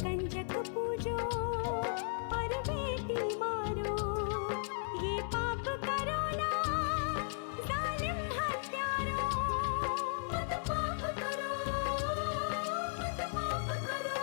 कंजक पूजो और बेटी मारो, ये पाप करो ना जालिम हत्यारो। मत पाप करो, मत पाप करो।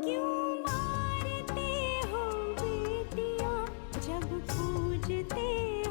क्यों मारते हो बेटियां जब पूजते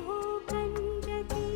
हो कंजकी।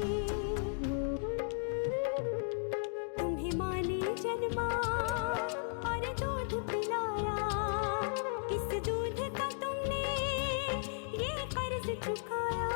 तुम्हें माँ ने जन्मा और दूध पिलाया, इस दूध का तुमने ये कर्ज चुकाया,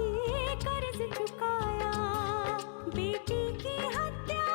ये कर्ज चुकाया। बेटी की हत्या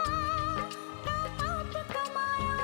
का पाप कमाया।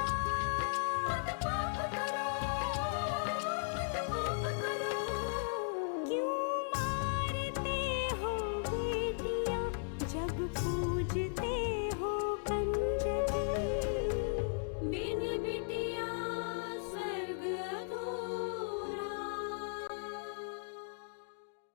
मत पाप करो, मत पाप करो। क्यों मारते हो बेटियां जब पूजते हो कंजकी। बिन बिटिया स्वर्ग अधूरा।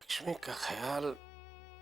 लक्ष्मी का ख्याल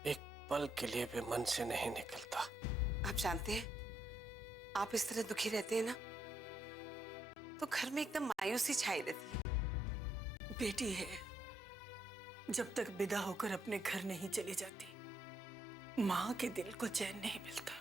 एक पल के लिए भी मन से नहीं निकलता। आप जानते हैं, आप इस तरह दुखी रहते हैं ना तो घर में एकदम मायूसी छाई रहती है। बेटी है, जब तक विदा होकर अपने घर नहीं चली जाती, माँ के दिल को चैन नहीं मिलता।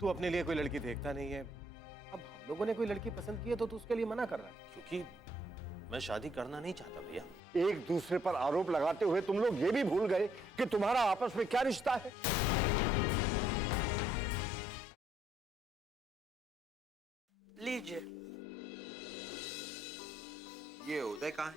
तू अपने लिए कोई लड़की देखता नहीं है। अब हम लोगों ने कोई लड़की पसंद की है तो तू उसके लिए मना कर रहा है। क्योंकि मैं शादी करना नहीं चाहता भैया। एक दूसरे पर आरोप लगाते हुए तुम लोग ये भी भूल गए कि तुम्हारा आपस में क्या रिश्ता है। लीजिए। ये उदय कहाँ है?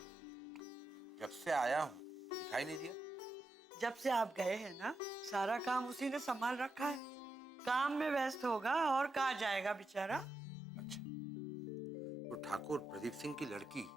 जब से आया हूँ दिखाई नहीं दिया। जब से आप गए हैं ना, सारा काम उसी ने संभाल रखा है। काम में व्यस्त होगा और कहाँ जाएगा बेचारा। अच्छा, तो ठाकुर प्रदीप सिंह की लड़की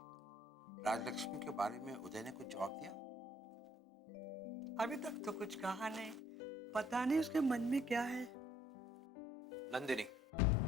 राजलक्ष्मी के बारे में उदय ने कुछ जवाब दिया? अभी तक तो कुछ कहा नहीं, पता नहीं उसके मन में क्या है। नंदिनी।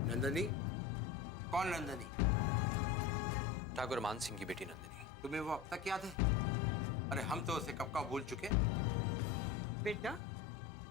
नंदनी? कौन नंदनी? ठाकुर मान सिंह की बेटी नंदिनी। तुम्हें वो अब तक याद है? अरे हम तो उसे कब का भूल चुके। बेटा,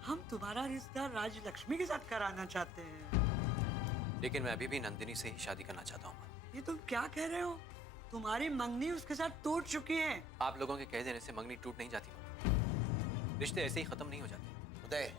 हम तुम्हारा रिश्ता राजलक्ष्मी के साथ कराना चाहते हैं। लेकिन मैं अभी भी नंदिनी से ही शादी करना चाहता हूँ। ये तुम क्या कह रहे हो? तुम्हारी मंगनी उसके साथ टूट चुकी है। आप लोगों के कह देने से मंगनी टूट नहीं जाती, रिश्ते ऐसे ही खत्म नहीं हो जाते। उदय,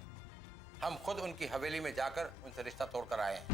हम खुद उनकी हवेली में जाकर उनसे रिश्ता तोड़कर आए हैं।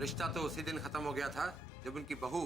रिश्ता तो उसी दिन खत्म हो गया था जब उनकी बहू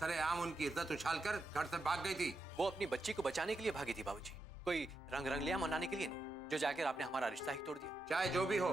सरेआम उनकी इज्जत उछालकर घर से भाग गई थी। वो अपनी बच्ची को बचाने के लिए भागी थी बाबूजी, कोई रंगलियां मनाने के लिए नहीं, जो जाकर आपने हमारा रिश्ता ही तोड़ दिया। चाहे जो भी हो,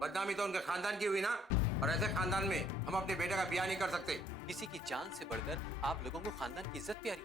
बदनामी तो उनके खानदान की हुई ना, और ऐसे खानदान में हम अपने बेटे का ब्याह नहीं कर सकते। किसी की जान से बढ़कर आप लोगों को खानदान की इज्जत प्यारी।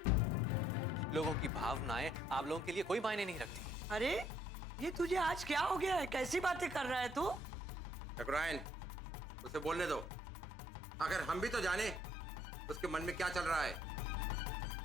लोगों की भावनाएं आप लोगों के लिए कोई मायने नहीं रखती। अरे ये तुझे आज क्या हो गया है? कैसी बातें कर रहा है तू? ठकुराइन, उसे बोलने दो। अगर हम भी तो जाने उसके मन में क्या चल रहा है।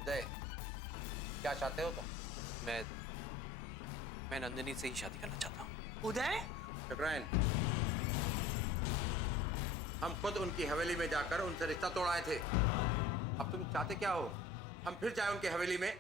उदय, क्या चाहते हो तुम? मैं नंदिनी से ही शादी करना चाहता हूँ। उदय, ठकुराइन, हम खुद उनकी हवेली में जाकर उनसे रिश्ता तोड़ आए थे। अब तुम चाहते क्या हो? हम फिर जाए उनकी हवेली में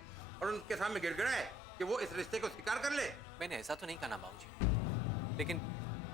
और उनके सामने गिड़गिड़ाए कि वो इस रिश्ते को स्वीकार कर ले? मैंने ऐसा तो नहीं कहा बाबूजी, लेकिन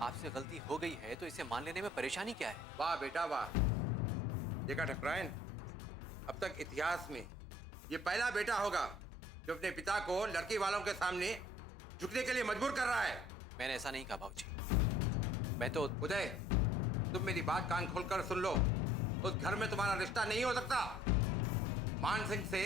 आपसे गलती हो गई है तो इसे मान लेने में परेशानी क्या है? वाह बेटा वाह। देखा ठकुराइन, अब तक इतिहास में ये पहला बेटा होगा जो अपने पिता को लड़की वालों के सामने झुकने के लिए मजबूर कर रहा है। मैंने ऐसा नहीं कहा बाबूजी। मैं तो उदय, तुम मेरी बात कान खोलकर सुन लो। उस घर में तुम्हारा रिश्ता नहीं हो सकता। मान सिंह से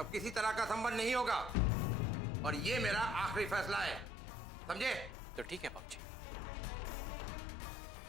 अब किसी तरह का संबंध नहीं होगा, और ये मेरा आखिरी फैसला है, समझे? तो ठीक है बाबूजी,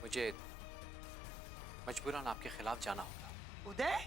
मुझे मजबूरन आपके खिलाफ जाना होगा। उदय?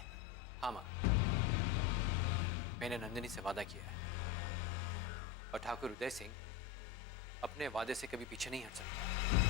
हाँ माँ, मैंने नंदिनी से वादा किया है और ठाकुर उदय सिंह अपने वादे से कभी पीछे नहीं हट सकता।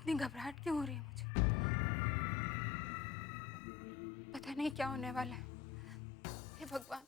इतनी घबराहट क्यों हो रही है मुझे? पता नहीं क्या होने वाला है। हे भगवान,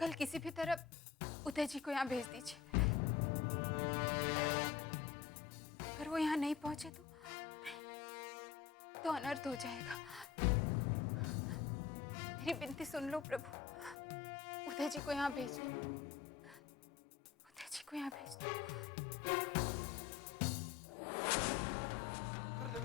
कल किसी भी तरह उदय जी को यहाँ भेज दीजिए। अगर वो यहाँ नहीं पहुंचे तो अनर्थ हो जाएगा। मेरी विनती सुन लो प्रभु, उदय जी को यहाँ भेज दो, उदय जी को यहाँ भेज दो।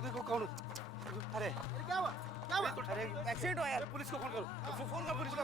देखो कौन? अरे क्या हुआ? क्या हुआ? अरे एक्सीडेंट हुआ यार, पुलिस को फोन करो। फोन कर पुलिस को।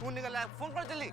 फोन निकल रहा है, फोन करो जल्दी।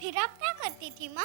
फिर आप क्या करती थी माँ?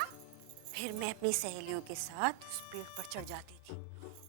फिर मैं अपनी सहेलियों के साथ उस पेड़ पर चढ़ जाती थी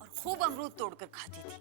और खूब अमरूद तोड़कर खाती थी।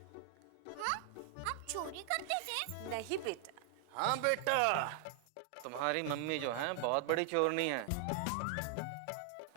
हाँ? आप चोरी करते थे? नहीं बेटा। हाँ बेटा, तुम्हारी मम्मी जो है बहुत बड़ी चोरनी है।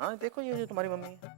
हाँ देखो ये जो तुम्हारी मम्मी है,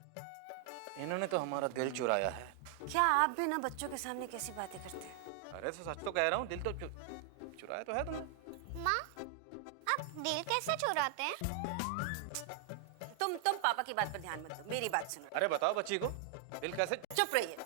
इन्होंने तो हमारा दिल चुराया है। क्या आप भी ना बच्चों के सामने कैसी बातें करते हैं? अरे तो सच तो कह रहा हूँ, दिल तो चुराया तो है तुमने। माँ, आप दिल कैसे चुराते हैं? तुम पापा की बात पर ध्यान मत दो, मेरी बात सुनो। अरे बताओ बच्ची को, दिल कैसे? चुप रहिए।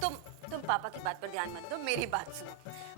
तुम पापा की बात पर ध्यान मत दो, मेरी बात सुनो।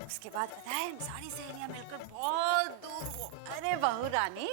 उसके बाद पता है हम सारी सहेलियां मिलकर बहुत दूर वो। अरे बहू रानी,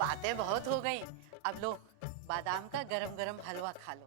बातें बहुत हो गई। अब लो बादाम का गरम गरम हलवा खा लो।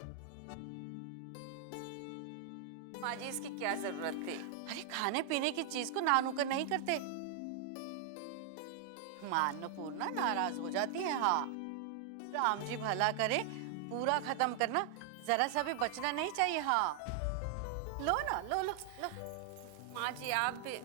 माँ जी इसकी क्या जरूरत थी? अरे खाने पीने की चीज को ना नुक्कड़ नहीं करते। माँ अन्नपूर्णा नाराज हो जाती है। हाँ, राम जी भला करे, पूरा खत्म करना, जरा सा भी बचना नहीं चाहिए। हाँ लो ना, लो लो लो। माँ जी आप भी।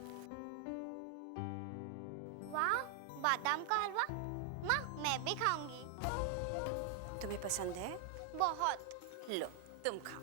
वाह, बादाम का हलवा। माँ मैं भी खाऊंगी। तुम्हें पसंद है? बहुत। लो तुम खाओ।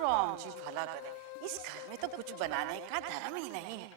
राम जी भला करे, इस घर में तो कुछ बनाने का धर्म ही नहीं है।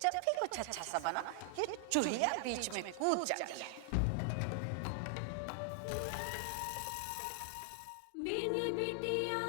जब भी कुछ अच्छा सा बना, ये चूहिया बीच में कूद जाती है। बिन बिटिया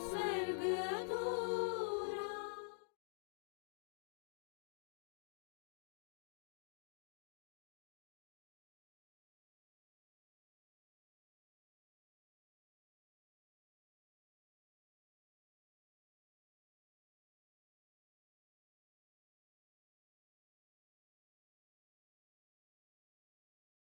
स्वर्ग अधूरा।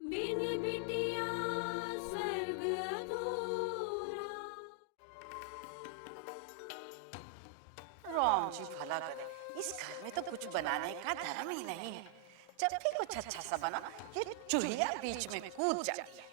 बिन बिटिया स्वर्ग अधूरा। राम जी भला करे, इस घर में तो कुछ बनाने का धर्म ही नहीं है। जब भी कुछ अच्छा सा बना, ये चूहिया बीच में कूद जाती है।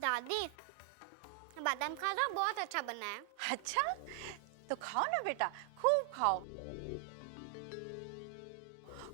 दादी, बादाम का हलवा बहुत अच्छा बना है। अच्छा, तो खाओ ना बेटा, खूब खाओ।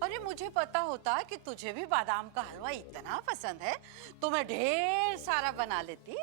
अरे मुझे पता होता कि तुझे भी बादाम का हलवा इतना पसंद है तो मैं ढेर सारा बना लेती।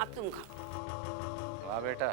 अब तुम खाओ। वाह बेटा,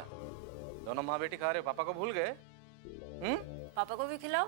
दोनों माँ बेटी खा रहे हो, पापा को भूल गए? पापा को भी खिलाओ।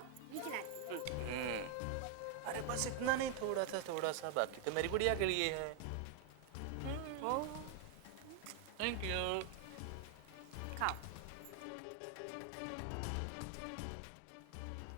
अरे बस इतना नहीं, थोड़ा सा बाकी तो मेरी गुड़िया के लिए है। Thank you. खाओ।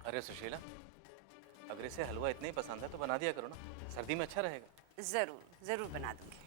अरे सुशीला, अगर इसे हलवा इतना ही पसंद है तो बना दिया करो ना, सर्दी में अच्छा रहेगा। जरूर जरूर बना दूंगी,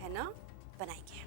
है ना? बनाएंगे।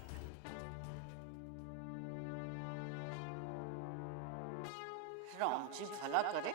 राम जी भला करे,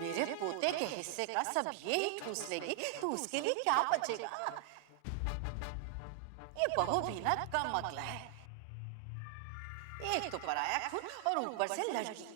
मेरे पोते के हिस्से का सब ये ही ठूस लेगी तो उसके लिए क्या बचेगा? ये बहू भी ना कम अक्ल है। एक तो पराया खून और ऊपर से लड़की।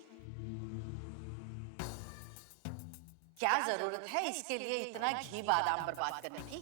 क्या जरूरत है इसके लिए इतना घी बादाम बर्बाद करने की?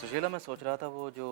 सुशीला, मैं सोच रहा था वो जो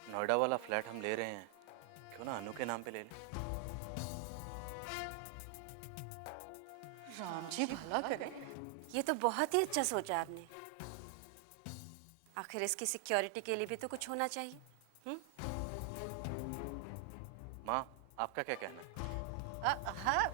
नोएडा वाला फ्लैट हम ले रहे हैं, क्यों ना अनु के नाम पे ले लें। राम जी भला करे। ये तो बहुत ही अच्छा सोचा आपने। आखिर इसकी सिक्योरिटी के लिए भी तो कुछ होना चाहिए। माँ, आपका क्या कहना है? हाँ,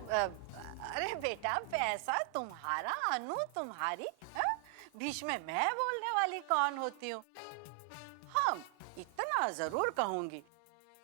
अरे बेटा, पैसा तुम्हारा, अनु तुम्हारी, बीच में मैं बोलने वाली कौन होती हूँ? हाँ, इतना जरूर कहूंगी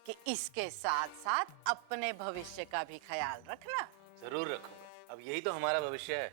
कि इसके साथ साथ अपने भविष्य का भी ख्याल रखना। जरूर रखूंगा। अब यही तो हमारा भविष्य है।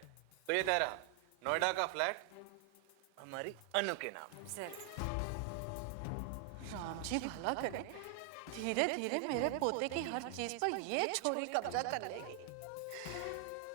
तो ये तय रहा, नोएडा का फ्लैट हमारी अनु के नाम। सर, राम जी भला करे, धीरे धीरे मेरे पोते की हर चीज पर ये छोरी कब्जा कर लेगी।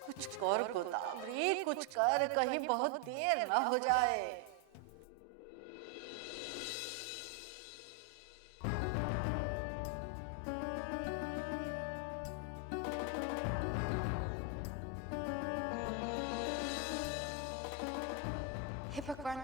कुछ कर गोदावरी, कुछ कर, कहीं बहुत देर न हो जाए। हे भगवान,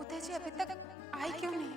उदय जी अभी तक आए क्यों नहीं?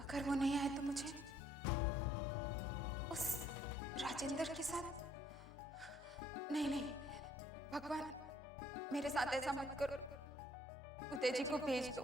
अगर वो नहीं आए तो मुझे उस राजेंद्र के साथ, नहीं नहीं भगवान, मेरे साथ ऐसा मत करो। उदय जी को भेज दो,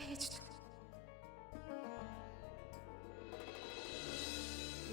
भेज दो।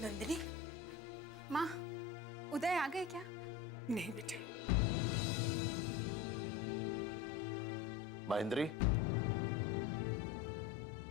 नंदिनी, माँ, उदय आ गए क्या? नहीं बेटा। महेंद्री,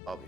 आओ भी।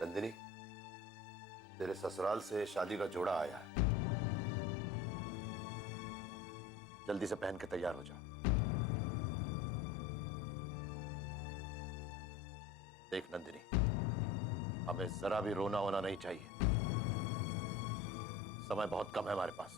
नंदिनी, तेरे ससुराल से शादी का जोड़ा आया है। जल्दी से पहन के तैयार हो जा। देख नंदिनी, हमें जरा भी रोना होना नहीं चाहिए। समय बहुत कम है हमारे पास।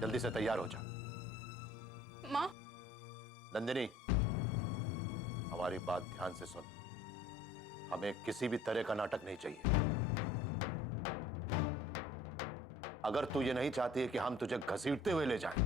जल्दी से तैयार हो जा। माँ। नंदिनी, हमारी बात ध्यान से सुन। हमें किसी भी तरह का नाटक नहीं चाहिए। अगर तू ये नहीं चाहती है कि हम तुझे घसीटते हुए ले जाएं,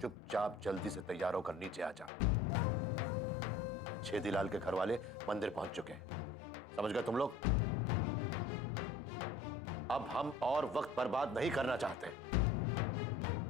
चुपचाप जल्दी से तैयार होकर नीचे आ जा। छेदीलाल के घर वाले मंदिर पहुंच चुके हैं। समझ गए तुम लोग? अब हम और वक्त बर्बाद नहीं करना चाहते।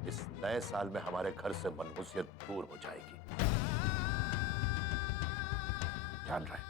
इस नए साल में हमारे घर से मनहूसियत दूर हो जाएगी। ध्यान रहे।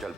चल।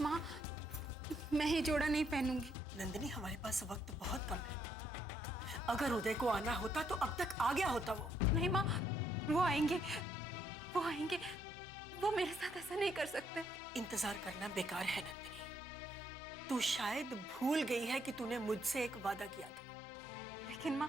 माँ, मैं ये जोड़ा नहीं पहनूंगी। नंदिनी, हमारे पास वक्त बहुत कम है। अगर उदय को आना होता तो अब तक आ गया होता वो। नहीं माँ, वो आएंगे, वो आएंगे। वो मेरे साथ ऐसा नहीं कर सकते। इंतजार करना बेकार है नंदिनी। तू शायद भूल गई है कि तूने मुझसे एक वादा किया था। लेकिन माँ,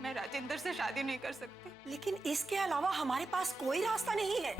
मैं राजेंद्र से शादी नहीं कर सकती। लेकिन इसके अलावा हमारे पास कोई रास्ता नहीं है।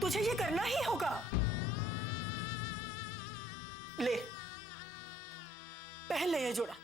तुझे ये करना ही होगा। ले, पहले ये जोड़ा।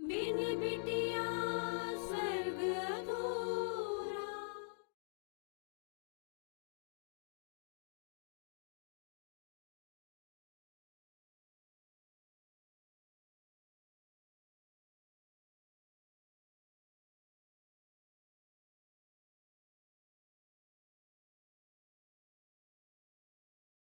बिन बिटिया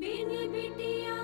बिन बिटिया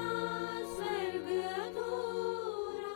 स्वर्ग अधूरा।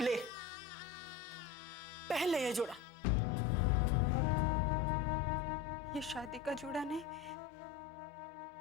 ले, पहले ये जोड़ा। ये शादी का जोड़ा नहीं,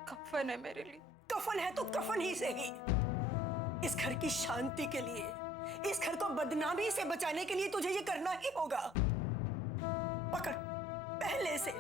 कफन है मेरे लिए। कफन है तो कफन ही सही। इस घर की शांति के लिए, इस घर को बदनामी से बचाने के लिए तुझे ये करना ही होगा। पकड़, पहले से।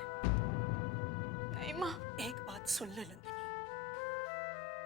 नहीं माँ। एक बात सुन ले नंदिनी,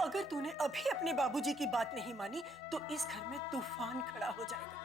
अगर तूने अभी अपने बाबूजी की बात नहीं मानी तो इस घर में तूफान खड़ा हो जाएगा,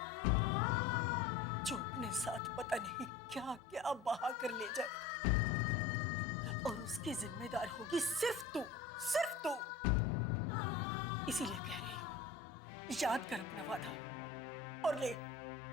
जो अपने साथ पता नहीं क्या क्या बहा कर ले जाएगा। और उसकी जिम्मेदार होगी सिर्फ तू, सिर्फ तू। इसीलिए कह रही हूं, याद कर अपना वादा और ले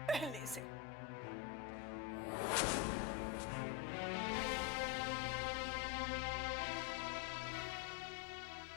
पहले से।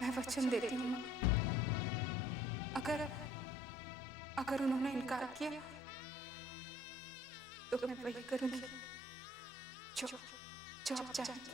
मैं वचन देती हूँ माँ, अगर उन्होंने इनकार किया तो मैं वही करूंगी जो आप चाहेंगे।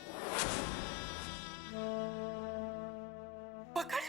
पकड़।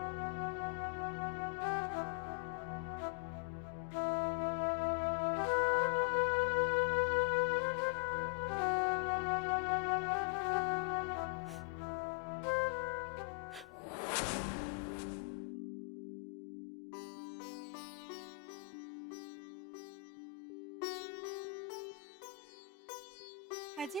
है जी,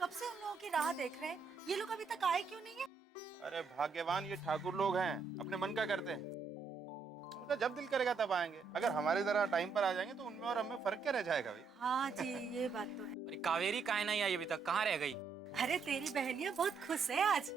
कब से उन लोगों की राह देख रहे हैं, ये लोग अभी तक आए क्यों नहीं है? अरे भाग्यवान ये ठाकुर लोग हैं, अपने मन का करते हैं। उनका जब दिल करेगा तब आएंगे। अगर हमारे तरह टाइम पर आ जाएंगे तो उनमें और हमें फर्क क्या रह जाएगा भाई? हाँ जी, ये बात तो है। अरे कावेरी काहे नहीं आई अभी तक, कहाँ रह गई? अरे तेरी बहनियां बहुत खुश है आज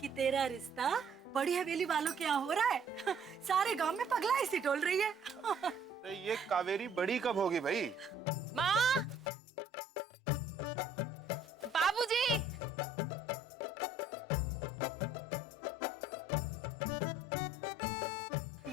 कि तेरा रिश्ता बड़ी हवेली वालों के यहाँ हो रहा है। सारे गांव में पगला ऐसी डोल रही है। तो ये कावेरी बड़ी कब होगी भाई? माँ, बाबूजी,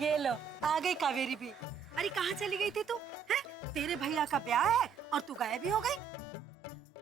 ये लो आ गई कावेरी भी। अरे कहाँ चली गई थी तू? हैं? तेरे भैया का ब्याह है और तू गायब ही हो गई।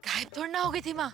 गायब थोड़ी ना हो गई थी माँ,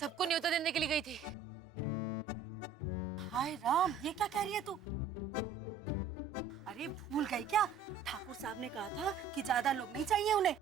सबको न्योता देने के लिए गई थी। हाय राम, ये क्या कह रही है तू? अरे भूल गई क्या? ठाकुर साहब ने कहा था कि ज्यादा लोग नहीं चाहिए उन्हें।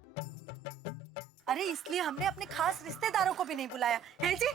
अरे इसलिए हमने अपने खास रिश्तेदारों को भी नहीं बुलाया है जी।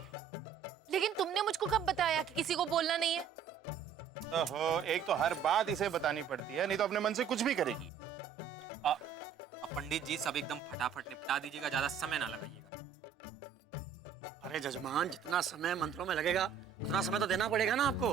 लेकिन तुमने मुझको कब बताया कि किसी को बोलना नहीं है? ओहो, एक तो हर बात इसे बतानी पड़ती है, नहीं तो अपने मन से कुछ भी करेगी। पंडित जी सब एकदम फटाफट निपटा दीजिएगा, ज्यादा समय ना लगाइएगा। अरे जजमान, जितना समय मंत्रों में लगेगा उतना समय तो देना पड़ेगा ना आपको।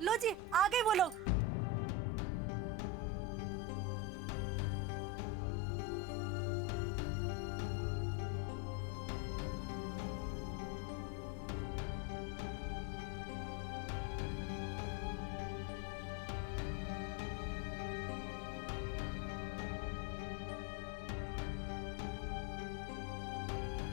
लो जी, आ गए वो लोग।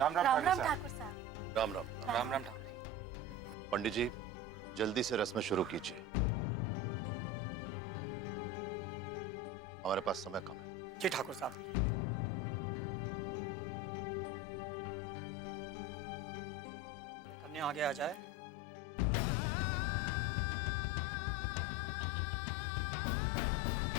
राम राम राम राम ठाकुर ठाकुर साहब। राम राम। राम राम ठाकुर। पंडित जी, जल्दी से रस्में शुरू कीजिए, हमारे पास समय कम है। जी ठाकुर साहब। कन्या आगे आ जाए।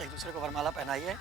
एक दूसरे को वरमाला पहनाइए।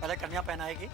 पहले कन्या पहनाएगी।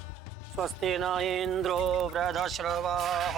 स्वस्ति न इंद्रो वृद्धश्रवाः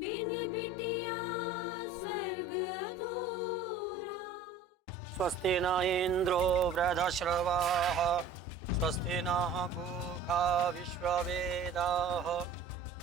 बिन बिटिया स्वर्ग अधूरा। स्वस्ति न इंद्रो वृद्धश्रवाः स्वस्ति नः पूषा विश्ववेदाः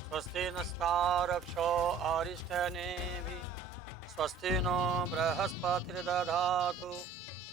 स्वस्ति नस्तारक्षो अरिष्टनेमिः स्वस्ति नो बृहस्पतिर्दधातु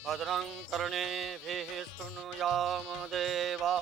भद्रं कर्णेभिः शृणुयाम देवा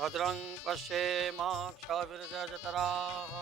भद्रं पश्येमाक्षभिर्यजत्राः।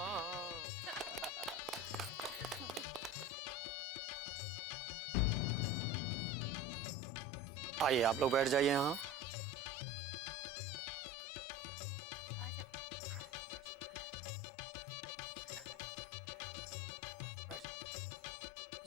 आइए आप लोग बैठ जाइए यहाँ।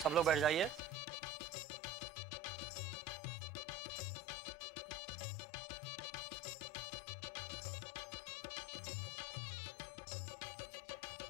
सब लोग बैठ जाइए।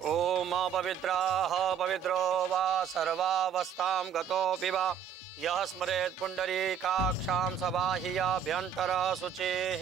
ओम पवित्राः पवित्रो वा सर्वावस्थां गतोऽपि वा यः स्मरेत् पुण्डरीकाक्षां सबाह्याभ्यन्तरा शुचिः।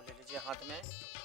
ले लीजिए हाथ में।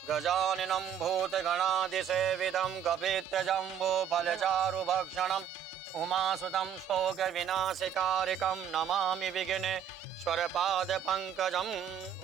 गजाननं भूतगणाधिसेवितं कपित्थजम्बो फलचारुभक्षणम् उमासुतं शोकविनाशकारिकं नमामि विघ्नेश्वरपादपङ्कजम्।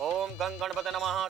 ओम गणगणपते नमः।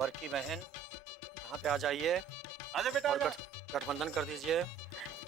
वर की बहन यहाँ पे आ जाइए। आजा बेटा और गठबंधन कर दीजिए।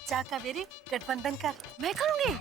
जा कावेरी गठबंधन कर। मैं करूंगी।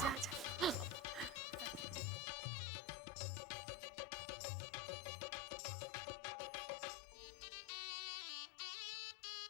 जा जा।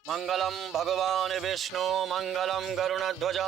मंगलम भगवान विष्णु मंगलम गरुणध्वज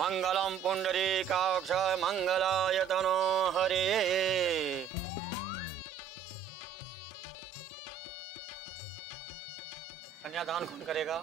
मंगलम पुंडरीकाक्ष मंगलाय तनो हरे। कन्यादान कौन करेगा?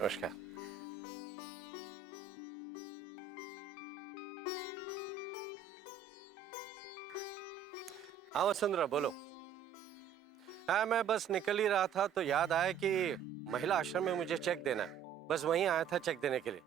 नमस्कार। हाँ वसुंधरा बोलो। हाँ मैं बस निकल ही रहा था तो याद आया कि महिला आश्रम में मुझे चेक देना है। बस वहीं आया था चेक देने के लिए।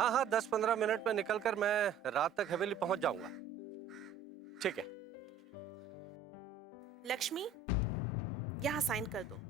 हाँ हाँ 10-15 मिनट में निकलकर मैं रात तक हवेली पहुंच जाऊंगा। ठीक है। लक्ष्मी यहाँ साइन कर दो।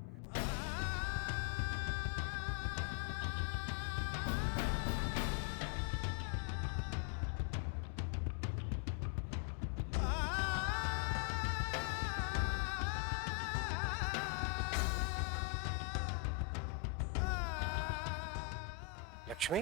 लक्ष्मी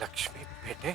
लक्ष्मी बेटे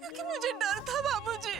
क्योंकि मुझे डर था बाबूजी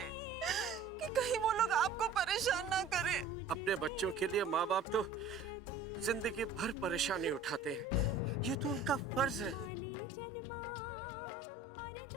कि कहीं वो लोग आपको परेशान ना करें। अपने बच्चों के लिए माँ बाप तो जिंदगी भर परेशानी उठाते हैं। ये तो उनका फर्ज है।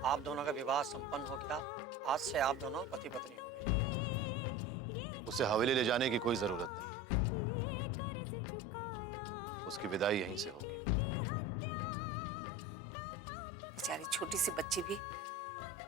आप दोनों का विवाह संपन्न हो गया। आज से आप दोनों पति पत्नी हो गए। उसे हवेली ले जाने की कोई जरूरत नहीं। उसकी विदाई यहीं से होगी। बेचारी छोटी सी बच्ची भी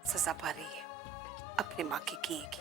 सजा पा रही है अपने माँ के किए की।